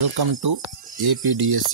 Welcome to APDSC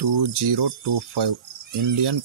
2025 Indian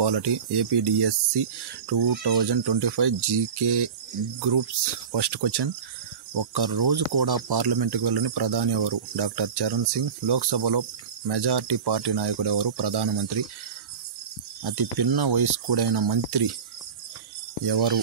Polity APDSC 2025 GK Groups First question. ఒక్క రోజు కూడా పార్లమెంటుకు వెళ్ళని ప్రధాని ఎవరు? డాక్టర్ చరణ్ సింగ్. లోక్సభలో మెజారిటీ పార్టీ నాయకుడు ఎవరు? ప్రధానమంత్రి. అతి పిన్న వయస్కుడైన మంత్రి ఎవరు?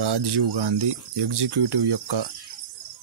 రాజీవ్ గాంధీ. ఎగ్జిక్యూటివ్ యొక్క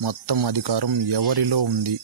మొత్తం అధికారం ఎవరిలో ఉంది?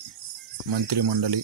మంత్రిమండలి.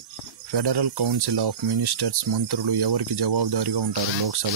ఫెడరల్ కౌన్సిల్ ఆఫ్ మినిస్టర్స్ మంత్రులు ఎవరికి జవాబుదారీగా ఉంటారు? లోక్సభ.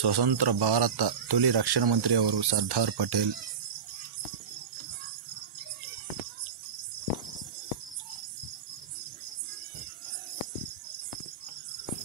స్వతంత్ర భారత తొలి రక్షణ మంత్రి ఎవరు? సర్దార్ పటేల్.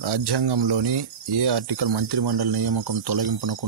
రాజ్యాంగంలోని ఏ ఆర్టికల్ మంత్రిమండలి నియామకం తొలగింపునకు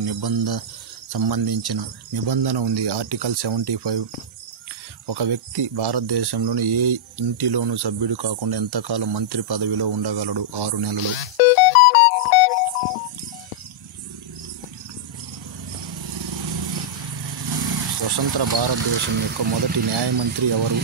సంబంధించిన నిబంధన ఉంది? ఆర్టికల్ 75. ఒక వ్యక్తి భారతదేశంలోని ఏ ఇంటిలోనూ సభ్యుడు కాకుండా ఎంతకాలం మంత్రి పదవిలో ఉండగలడు? 6 నెలలు. స్వతంత్ర భారతదేశం యొక్క మొదటి న్యాయమంత్రి ఎవరు?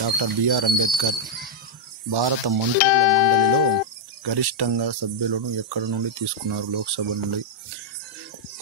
Doctor B R Ambedkar. భారత మంత్రుల మండలిలో గరిష్టంగా సభ్యులను ఎక్కడి నుండి తీసుకున్నారు? లోక్సభ నుండి.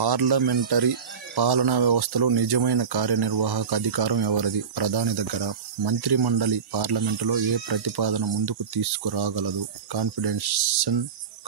పార్లమెంటరీ పాలనా వ్యవస్థలో నిజమైన కార్యనిర్వాహక అధికారం ఎవరిది? ప్రధాని దగ్గర. మంత్రిమండలి పార్లమెంటులో ఏ ప్రతిపాదన ముందుకు తీసుకురాగలదు?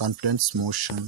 Confidence motion.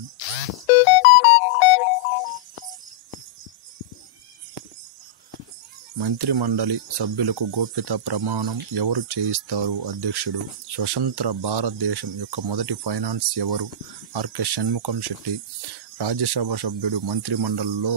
మంత్రిమండలి సభ్యులకు గోప్యతా ప్రమాణం ఎవరు చేయిస్తారు? అధ్యక్షుడు. స్వతంత్ర భారతదేశం యొక్క మొదటి ఫైనాన్స్ ఎవరు? ఆర్కే షణ్ముఖం శెట్టి. రాజ్యసభ సభ్యుడు మంత్రిమండలిలో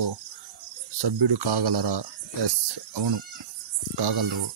సభ్యుడు కాగలరా? ఎస్, అవును, కాగలరు.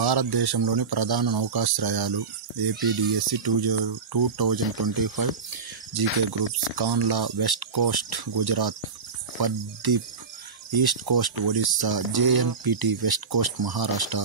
భారతదేశంలోని ప్రధాన నౌకాశ్రయాలు. APDSC 2025 GK groups. Kandla west coast Gujarat. Paradip east coast Odisha. JNPT west coast Maharashtra.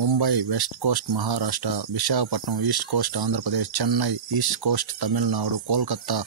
Mumbai west coast Maharashtra. Visakhapatnam east coast Andhra Pradesh. Chennai east coast Tamil Nadu. Kolkata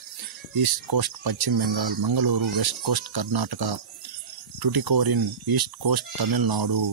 east coast Paschim Bengal. Mangaluru west coast Karnataka. Tuticorin east coast Tamil Nadu.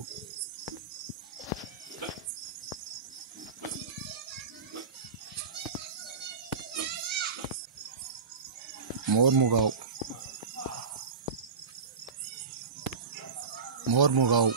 Mormugao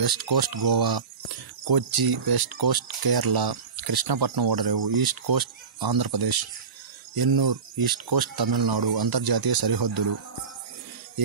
west coast Goa. Kochi west coast Kerala. Krishnapatnam ఓడరేవు east coast Andhra Pradesh. Ennore east coast Tamil Nadu. అంతర్జాతీయ సరిహద్దులు.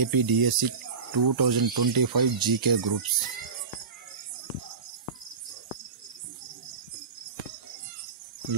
APDSC 2025 GK groups.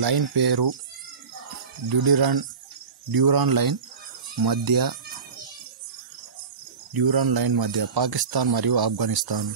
Line పేరు? Durian line మధ్య పాకిస్తాన్ మరియు Afghanistan.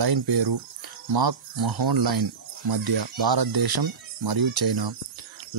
Line పేరు? మాక్ మహోన్ line మధ్య భారతదేశం మరియు చైనా.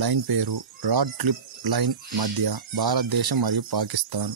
లైన్ పేరు? రాడ్ క్లిఫ్ లైన్ మధ్య భారతదేశం మరియు పాకిస్తాన్.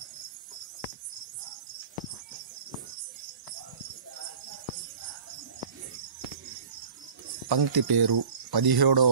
పంక్తి పేరు? 17వ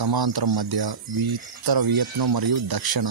సమాంతరం మధ్య ఉత్తర వియత్నాం మరియు దక్షిణ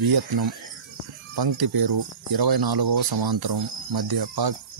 వియత్నాం. పంక్తి పేరు? 24వ సమాంతరం మధ్య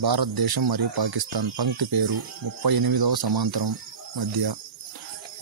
భారతదేశం మరియు పాకిస్తాన్. పంక్తి పేరు? 38వ సమాంతరం మధ్య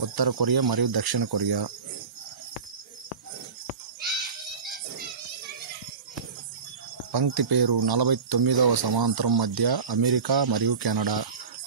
ఉత్తర కొరియా మరియు దక్షిణ కొరియా. పంక్తి పేరు? 49వ సమాంతరం మధ్య అమెరికా మరియు కెనడా.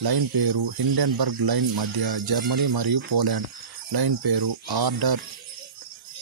లైన్ పేరు? హిండెన్బర్గ్ లైన్ మధ్య జర్మనీ మరియు పోలాండ్. లైన్ పేరు? ఆర్డర్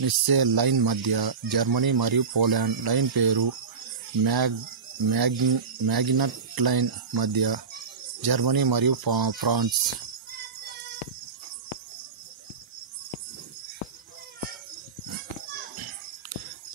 నిస్సే లైన్ మధ్య జర్మనీ మరియు పోలాండ్. లైన్ పేరు? మ్యాగ్నట్ లైన్ మధ్య జర్మనీ మరియు ఫ్రాన్స్.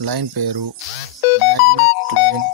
లైన్ పేరు? మ్యాగ్నట్ లైన్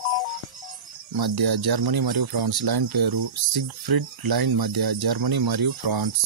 మధ్య జర్మనీ మరియు ఫ్రాన్స్. లైన్ పేరు? సిగ్ఫ్రిడ్ లైన్ మధ్య జర్మనీ మరియు ఫ్రాన్స్.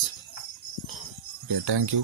Okay, thank you.